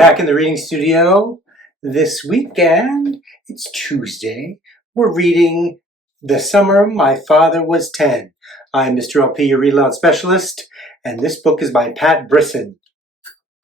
back in the reading studio this weekend. It's Tuesday. We're reading The Summer My Father Was 10. I'm Mr. LP, your Read Aloud specialist, and this book is by Pat Brisson.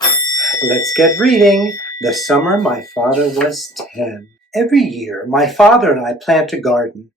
Let's get reading The Summer My Father Was 10. Every year, my father and I plant a garden.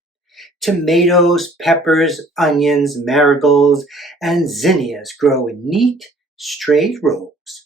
Tomatoes, peppers, onions, marigolds, and zinnias grow in neat, straight rows.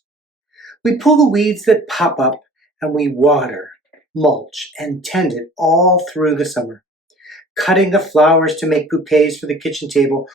We pull the weeds that pop up, and we water, mulch, and tend it all through the summer, cutting the flowers to make bouquets for the kitchen table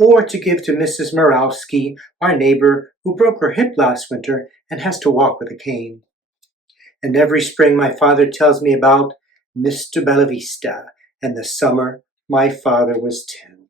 or to give to Mrs. Morawski, our neighbor who broke her hip last winter and has to walk with a cane. And every spring my father tells me about Mr. Bellavista and the summer my father was 10.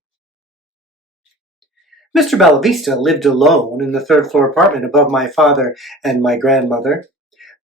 Mr. Bellavista lived alone in the third-floor apartment above my father and my grandmother.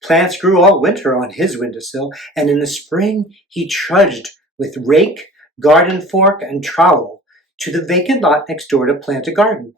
Plants grew all winter on his windowsill, and in the spring he trudged with rake, garden fork, and trowel to the vacant lot next door to plant a garden.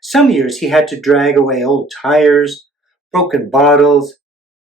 Some years he had to drag away old tires, broken bottles,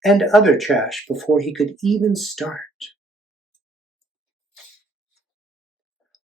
and other trash before he could even start.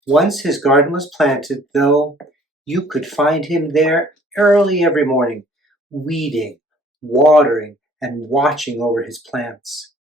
Once his garden was planted, though, you could find him there early every morning, weeding, watering, and watching over his plants.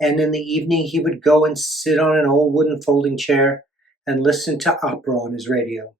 And in the evening he would go and sit on an old wooden folding chair and listen to opera on his radio.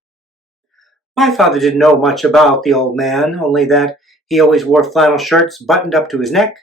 My father didn't know much about the old man, only that he always wore flannel shirts buttoned up to his neck,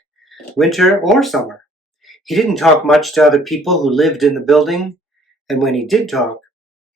winter or summer. He didn't talk much to other people who lived in the building, and when he did talk,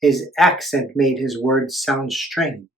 his accent made his words sound strange.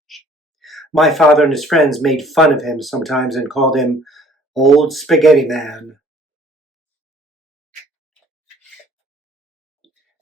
My father and his friends made fun of him sometimes and called him Old Spaghetti Man.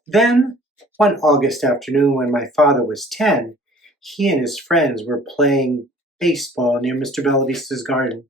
Then, one August afternoon when my father was 10, he and his friends were playing baseball near Mr. Bellavista's garden.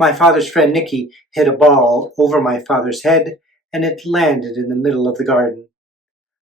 My father's friend Nicky hit a ball over my father's head, and it landed in the middle of the garden.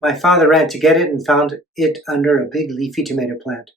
My father ran to get it and found it under a big leafy tomato plant.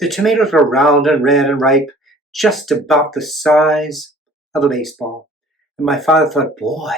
The tomatoes were round and red and ripe, just about the size of a baseball. And my father thought, boy,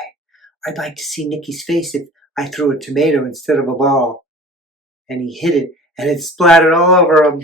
I'd like to see Nicky's face if I threw a tomato instead of a ball. And he hit it, and it splattered all over him.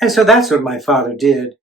And so that's what my father did.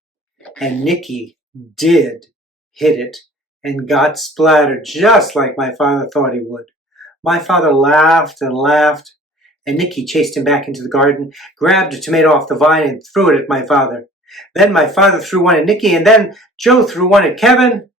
And Nicky did hit it and got splattered just like my father thought he would. My father laughed and laughed, and Nicky chased him back into the garden, grabbed a tomato off the vine, and threw it at my father. Then my father threw one at Nicky, and then Joe threw one at Kevin.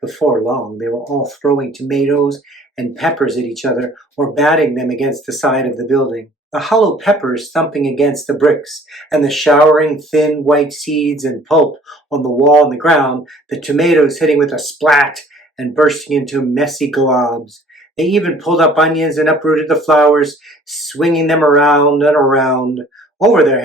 Before long, they were all throwing tomatoes and peppers at each other or batting them against the side of the building. The hollow peppers thumping against the bricks, and the showering thin white seeds and pulp on the wall and the ground, the tomatoes hitting with a splat and bursting into messy globs. They even pulled up onions and uprooted the flowers, swinging them around and around over their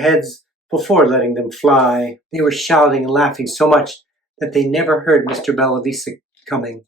heads before letting them fly. They were shouting and laughing so much that they never heard Mr. Bellavista coming.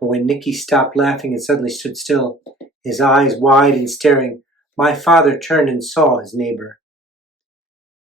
But when Nicky stopped laughing and suddenly stood still, his eyes wide and staring, my father turned and saw his neighbor.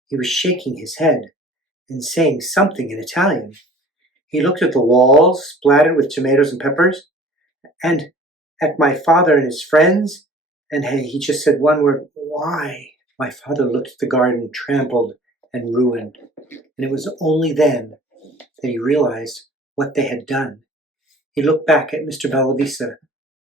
He was shaking his head and saying something in Italian. He looked at the walls, splattered with tomatoes and peppers, and at my father and his friends, and he just said one word, why? My father looked at the garden, trampled and ruined, and it was only then that he realized what they had done. He looked back at Mr. Bellavista,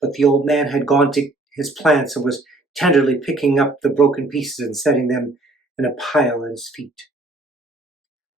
but the old man had gone to his plants and was tenderly picking up the broken pieces and setting them in a pile at his feet.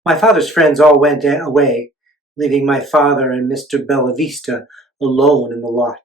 My father's friends all went away, leaving my father and Mr. Bellavista alone in the lot.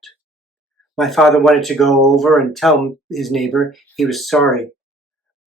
My father wanted to go over and tell his neighbor he was sorry,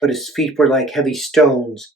but his feet were like heavy stones,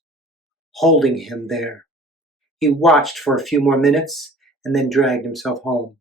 holding him there. He watched for a few more minutes and then dragged himself home.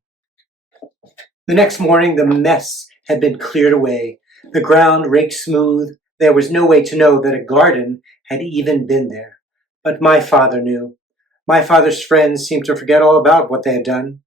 The next morning, the mess had been cleared away, the ground raked smooth. There was no way to know that a garden had even been there. But my father knew. My father's friends seemed to forget all about what they had done.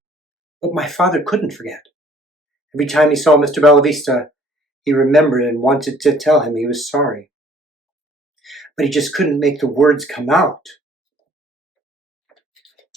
But my father couldn't forget. Every time he saw Mr. Bellavista, he remembered and wanted to tell him he was sorry. But he just couldn't make the words come out.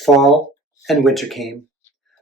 Fall and winter came.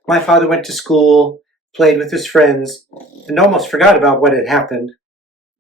My father went to school, played with his friends, and almost forgot about what had happened.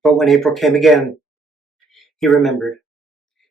But when April came again, he remembered.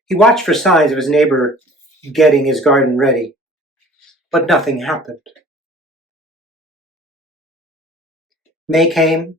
He watched for signs of his neighbor getting his garden ready, but nothing happened. May came.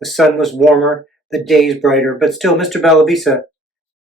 The sun was warmer, the days brighter, but still Mr. Bellavista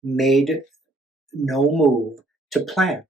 made no move to plant.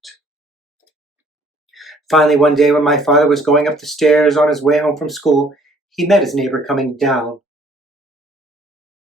Finally, one day when my father was going up the stairs on his way home from school, he met his neighbor coming down.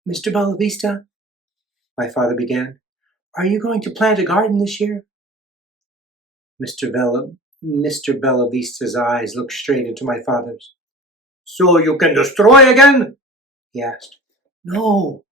"Mr. Bellavista," my father began, "are you going to plant a garden this year?" Mr. Bellavista's eyes looked straight into my father's. "So you can destroy again?" he asked. "No,"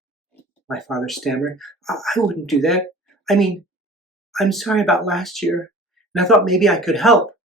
my father stammered. I wouldn't do that. I mean, I'm sorry about last year, and I thought maybe I could help."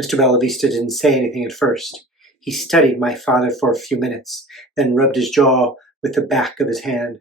Mr. Bellavista didn't say anything at first. He studied my father for a few minutes, then rubbed his jaw with the back of his hand.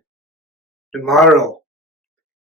"Tomorrow,"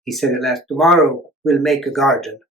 he said at last, "tomorrow we'll make a garden."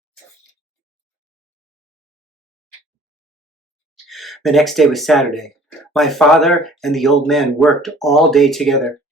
The next day was Saturday. My father and the old man worked all day together.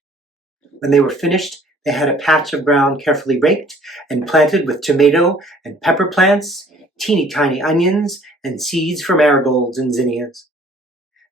When they were finished, they had a patch of ground carefully raked and planted with tomato and pepper plants, teeny tiny onions, and seeds for marigolds and zinnias.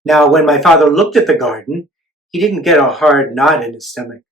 Now, when my father looked at the garden, he didn't get a hard knot in his stomach.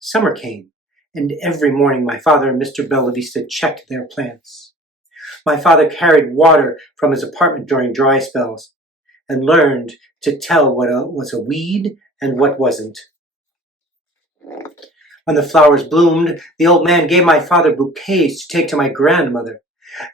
Summer came, and every morning my father and Mr. Bellavista checked their plants. My father carried water from his apartment during dry spells and learned to tell what was a weed and what wasn't. When the flowers bloomed, the old man gave my father bouquets to take to my grandmother.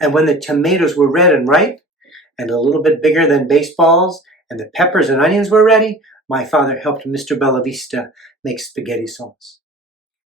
And when the tomatoes were red and ripe, and a little bit bigger than baseballs, and the peppers and onions were ready, my father helped Mr. Bellavista make spaghetti sauce.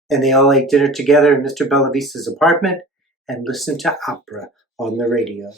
Then they all ate dinner together in Mr. Bellavista's apartment and listened to opera on the radio.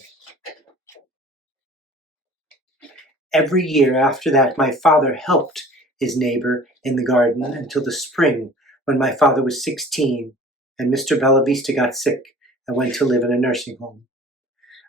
Every year after that, my father helped his neighbor in the garden until the spring, when my father was 16 and Mr. Bellavista got sick and went to live in a nursing home.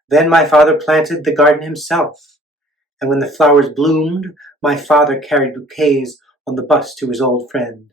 Then my father planted the garden himself, and when the flowers bloomed, my father carried bouquets on the bus to his old friend.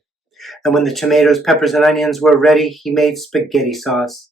And when the tomatoes, peppers, and onions were ready, he made spaghetti sauce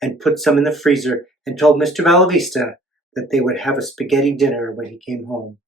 and put some in the freezer and told Mr. Bellavista that they would have a spaghetti dinner when he came home.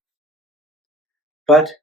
But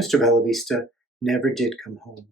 Mr. Bellavista never did come home.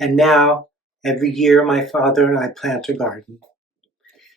And now, every year, my father and I plant a garden.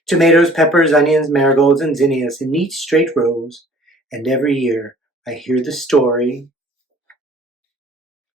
Tomatoes, peppers, onions, marigolds, and zinnias in neat straight rows. And every year, I hear the story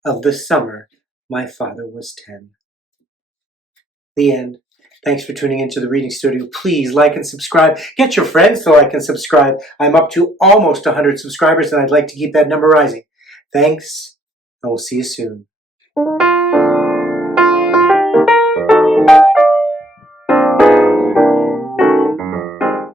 of the summer my father was 10. The end. Thanks for tuning into the Reading Studio. Please like and subscribe. Get your friends to like and subscribe. I'm up to almost 100 subscribers, and I'd like to keep that number rising. Thanks, and we'll see you soon.